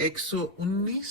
119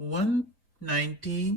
119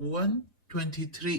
123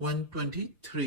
123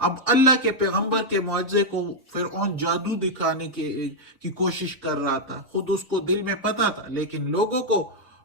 اب اللہ کے پیغمبر کے معجزے کو فرعون جادو دکھانے کی کوشش کر رہا تھا، خود اس کو دل میں پتا تھا، لیکن لوگوں کو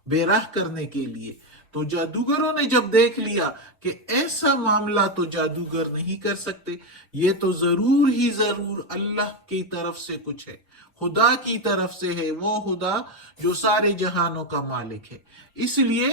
بے راہ کرنے کے لیے۔ تو جادوگروں نے جب دیکھ لیا کہ ایسا معاملہ تو جادوگر نہیں کر سکتے، یہ تو ضرور ہی ضرور اللہ کی طرف سے کچھ ہے، خدا کی طرف سے ہے، وہ خدا جو سارے جہانوں کا مالک ہے۔ اس لیے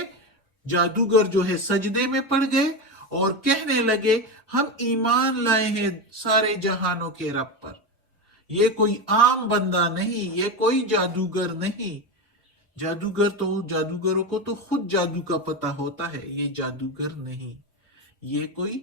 جادوگر جو ہے سجدے میں پڑ گئے اور کہنے لگے ہم ایمان لائے ہیں سارے جہانوں کے رب پر۔ یہ کوئی عام بندہ نہیں، یہ کوئی جادوگر نہیں۔ جادوگروں کو تو خود جادو کا پتہ ہوتا ہے، یہ جادوگر نہیں، یہ کوئی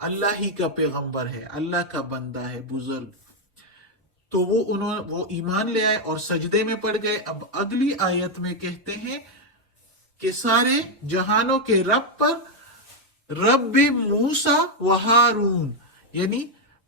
اللہ ہی کا پیغمبر ہے، اللہ کا بندہ ہے، بزرگ۔ تو وہ ایمان لے آئے اور سجدے میں پڑ گئے۔ اب اگلی آیت میں کہتے ہیں کہ سارے جہانوں کے رب پر، رب موسیٰ و ہارون، یعنی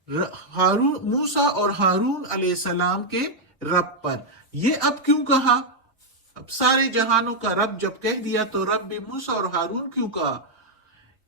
موسیٰ اور ہارون علیہ السلام کے رب پر۔ یہ اب کیوں کہا؟ اب سارے جہانوں کا رب جب کہہ دیا تو رب موسیٰ اور ہارون کیوں کہا؟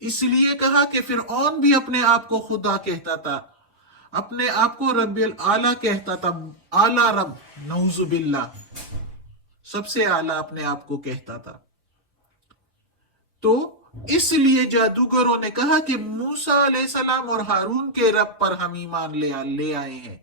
اس لیے کہا کہ فرعون بھی اپنے آپ کو خدا کہتا تھا، اپنے آپ کو رب الاعلیٰ کہتا تھا، اعلیٰ رب، نعوذ باللہ، سب سے اعلیٰ اپنے آپ کو کہتا تھا۔ تو اس لیے جادوگروں نے کہا کہ موسیٰ علیہ السلام اور ہارون کے رب پر ہم ایمان لے آئے ہیں،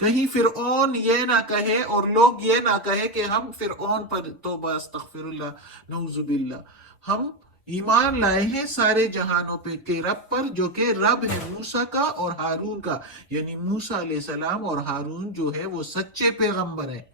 کہیں فرعون یہ نہ کہے اور لوگ یہ نہ کہے کہ ہم فرعون پر، توبہ استغفر اللہ، نعوذ باللہ، ہم ایمان لائے ہیں سارے جہانوں پہ کے رب پر جو کہ رب ہے موسیٰ کا اور ہارون کا، یعنی موسیٰ علیہ السلام اور ہارون جو ہے وہ سچے پیغمبر ہیں،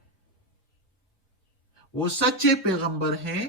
وہ سچے پیغمبر ہیں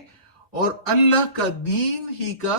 اور اللہ کا دین ہی کا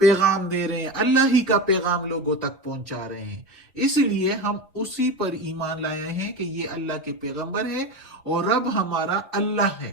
پیغام دے رہے ہیں، اللہ ہی کا پیغام لوگوں تک پہنچا رہے ہیں۔ اس لیے ہم اسی پر ایمان لائے ہیں کہ یہ اللہ کے پیغمبر ہے اور رب ہمارا اللہ ہے۔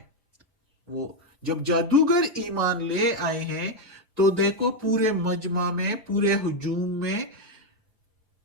وہ جب جادوگر ایمان لے آئے ہیں تو دیکھو پورے مجمع میں، پورے ہجوم میں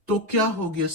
تو کیا ہو گیا،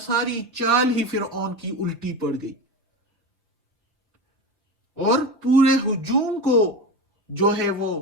ساری چال ہی فرعون کی الٹی پڑ گئی اور پورے ہجوم کو جو ہے وہ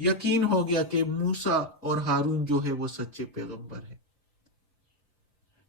یقین ہو گیا کہ موسیٰ اور ہارون جو ہے وہ سچے پیغمبر ہیں۔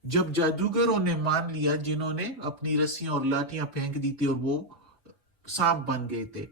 جب جادوگروں نے مان لیا، جنہوں نے اپنی رسیاں اور لاٹیاں پھینک دی تھی اور وہ سانپ بن گئے تھے،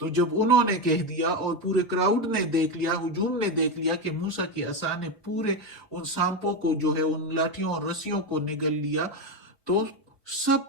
تو جب انہوں نے کہہ دیا اور پورے کراؤڈ نے دیکھ لیا، ہجوم نے دیکھ لیا کہ موسیٰ کی عصا نے پورے ان سانپوں کو جو ہے ان لاٹیوں اور رسیوں کو نگل لیا، تو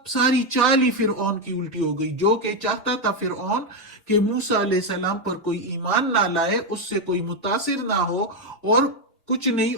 ساری چال ہی فرعون کی الٹی ہو گئی۔ جو کہ چاہتا تھا فرعون کہ موسیٰ علیہ السلام پر کوئی ایمان نہ لائے، اس سے کوئی متاثر نہ ہو اور کچھ نہیں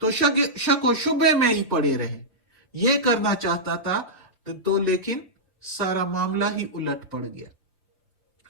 تو شک و شبے میں ہی پڑے رہے، یہ کرنا چاہتا تھا، تو لیکن سارا معاملہ ہی الٹ پڑ گیا۔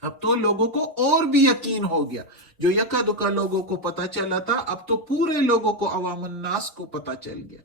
اب تو لوگوں کو اور بھی یقین ہو گیا، جو یکا دکا لوگوں کو پتا چلا تھا اب تو پورے لوگوں کو، عوام الناس کو پتا چل گیا۔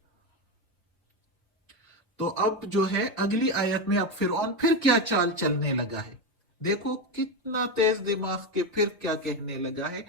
تو اب جو ہے اگلی آیت میں اب فرعون پھر کیا چال چلنے لگا ہے، دیکھو کتنا تیز دماغ کے، پھر کیا کہنے لگا ہے۔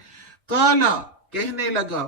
قالا، کہنے لگا،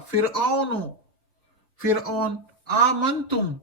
فرعون آمنتم،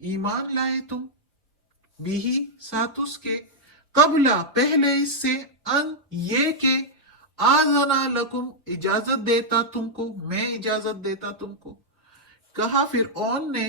ایمان لائے تم، بھی ساتھ اس کے، قبلہ، پہلے اس سے، ان، یہ کہ، آذنا لکم، اجازت دیتا تم کو، میں اجازت دیتا تم کو۔ کہا فرعون نے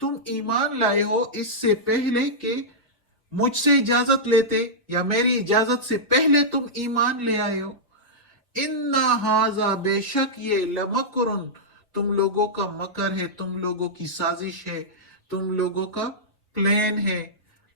تم ایمان لائے ہو اس سے پہلے کہ مجھ سے اجازت لیتے، یا میری اجازت سے پہلے تم ایمان لے آئے ہو۔ اِنَّا هَذَا، بے شک یہ، لَمَكْرٌ، تم لوگوں کا مکر ہے، تم لوگوں کی سازش ہے، تم لوگوں کا پلان ہے۔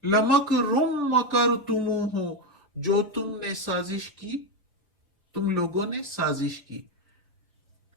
لَمَكْرٌ مَكَرْتُمُوهُ، جو تم نے سازش کی، تم لوگوں نے سازش کی،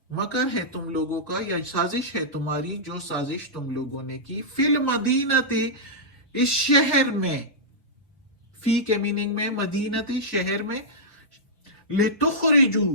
مکر ہے تم لوگوں کا یا سازش ہے تمہاری، جو سازش تم لوگوں نے کی، فی المدینتی، اس شہر میں، فی کے میننگ میں مدینتی، شہر میں، لتخرجو،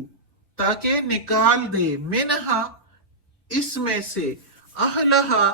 تاکہ نکال دے، منہا، اس میں سے، اہلہا،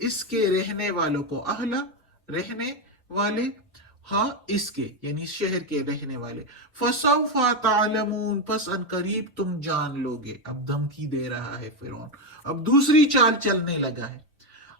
اس کے رہنے والوں کو، اہلہ، رہنے والے، ہاں اس کے، یعنی شہر کے رہنے والے، فسوف تعلمون، پس ان قریب تم جان لوگے۔ اب دھمکی دے رہا ہے فرعون، اب دوسری چال چلنے لگا ہے۔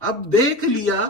اب دیکھ لیا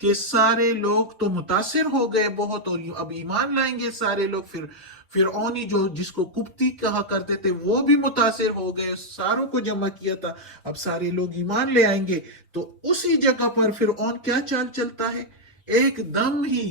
کہ سارے لوگ تو متاثر ہو گئے بہت اور اب ایمان لائیں گے سارے لوگ. پھر فرعونی جو جس کو کپتی کہا کرتے تھے وہ بھی متاثر ہو گئے, ساروں کو جمع کیا تھا, اب سارے لوگ ایمان لے آئیں گے. تو اسی جگہ پر فرعون کیا چال چلتا ہے, ایک دم ہی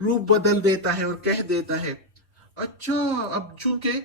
روپ بدل دیتا ہے اور کہہ دیتا ہے اچھا اب چونکہ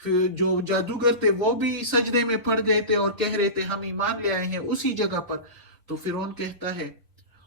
پھر جو جادوگر تھے وہ بھی سجدے میں پڑ گئے تھے اور کہہ رہے تھے ہم ایمان لے آئے ہیں اسی جگہ پر. تو فرعون کہتا ہے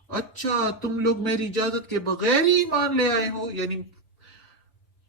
اچھا تم لوگ میری اجازت کے بغیر ہی ایمان لے آئے ہو,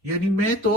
یعنی میں تو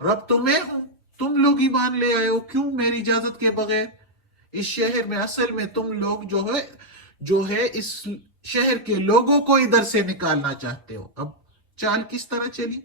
رب تو میں ہوں, تم لوگ ایمان لے آئے ہو کیوں میری اجازت کے بغیر. اس شہر میں اصل میں تم لوگ جو ہے اس شہر کے لوگوں کو ادھر سے نکالنا چاہتے ہو. اب چال کس طرح چلی,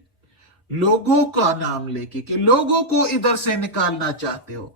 لوگوں کا نام لے کے کہ لوگوں کو ادھر سے نکالنا چاہتے ہو.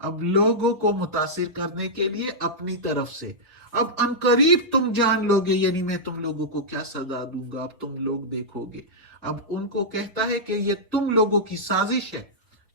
اب لوگوں کو متاثر کرنے کے لیے اپنی طرف سے اب عنقریب تم جان لو گے, یعنی میں تم لوگوں کو کیا سزا دوں گا, اب تم لوگ دیکھو گے. اب ان کو کہتا ہے کہ یہ تم لوگوں کی سازش ہے,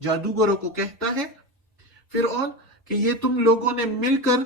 جادوگروں کو کہتا ہے فرعون کہ یہ تم لوگوں نے مل کر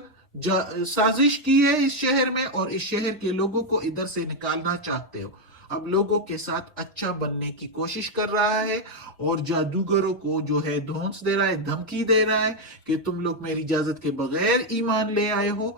سازش کی ہے اس شہر میں اور اس شہر کے لوگوں کو ادھر سے نکالنا چاہتے ہو. اب لوگوں کے ساتھ اچھا بننے کی کوشش کر رہا ہے اور جادوگروں کو جو ہے دھونس دے رہا ہے, دھمکی دے رہا ہے کہ تم لوگ میری اجازت کے بغیر ایمان لے آئے ہو.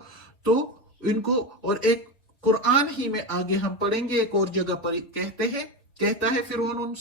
تو ان کو اور ایک قرآن ہی میں آگے ہم پڑھیں گے ایک اور جگہ پر کہتا ہے فرعون ان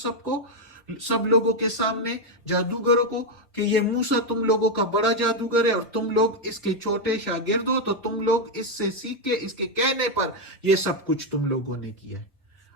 سب لوگوں کے سامنے جادوگروں کو کہ یہ موسیٰ تم لوگوں کا بڑا جادوگر ہے اور تم لوگ اس کے چھوٹے شاگرد ہو, تو تم لوگ اس سے سیکھ کے اس کے کہنے پر یہ سب کچھ تم لوگوں نے کیا ہے.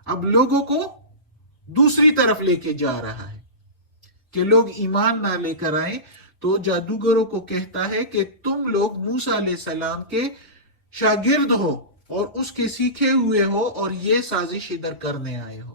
اب لوگوں کو دوسری طرف لے کے جا رہا ہے کہ لوگ ایمان نہ لے کر آئیں. تو جادوگروں کو کہتا ہے کہ تم لوگ موسیٰ علیہ السلام کے شاگرد ہو اور اس کے سیکھے ہوئے ہو اور یہ سازش ادھر کرنے آئے ہو.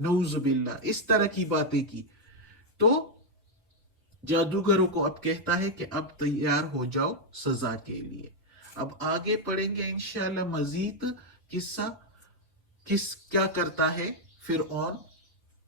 نعوذ باللہ اس طرح کی باتیں کی. تو جادوگروں کو اب کہتا ہے کہ اب تیار ہو جاؤ سزا کے لیے. اب آگے پڑھیں گے انشاءاللہ مزید قصہ کیا کرتا ہے فرعون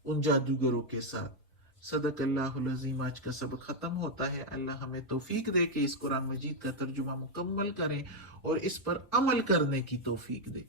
ان جادوگروں کے ساتھ. صدق اللہ العظیم. آج کا سبق ختم ہوتا ہے. اللہ ہمیں توفیق دے کہ اس قرآن مجید کا ترجمہ مکمل کریں اور اس پر عمل کرنے کی توفیق دے.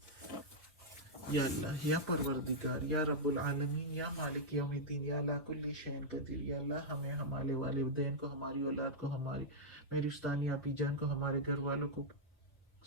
یا اللہ یا پروردگار یا رب العالمین یا مالک یوم الدین یا اللہ کل شین قدیر. یا اللہ ہمیں ہمارے والدین کو, ہماری اولاد کو, میری استانی آپی جان کو, ہمارے گھر والوں کو,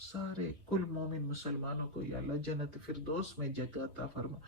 سارے کل مومن مسلمانوں کو یا اللہ جنت فردوس میں جگہ عطا فرما.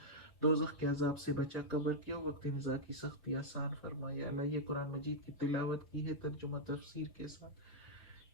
دوزخ کے عذاب سے بچا, قبر کی اور وقت نزاع کی سختی آسان فرما. یا اللہ یہ قرآن مجید کی تلاوت کی ہے ترجمہ تفسیر کے ساتھ.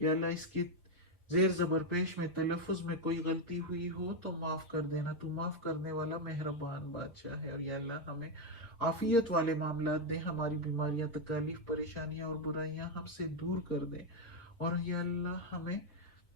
یا اللہ اس کی زیر زبر پیش میں تلفظ میں کوئی غلطی ہوئی ہو تو معاف کر دینا, تو معاف کرنے والا مہربان بادشاہ ہے. اور یا اللہ ہمیں عافیت والے معاملات دیں, ہماری بیماریاں, تکالیف, پریشانیاں اور برائیاں ہم سے دور کر دیں. اور یا اللہ ہمیں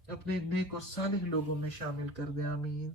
اپنے نیک اور صالح لوگوں میں شامل کر دیں. آمین.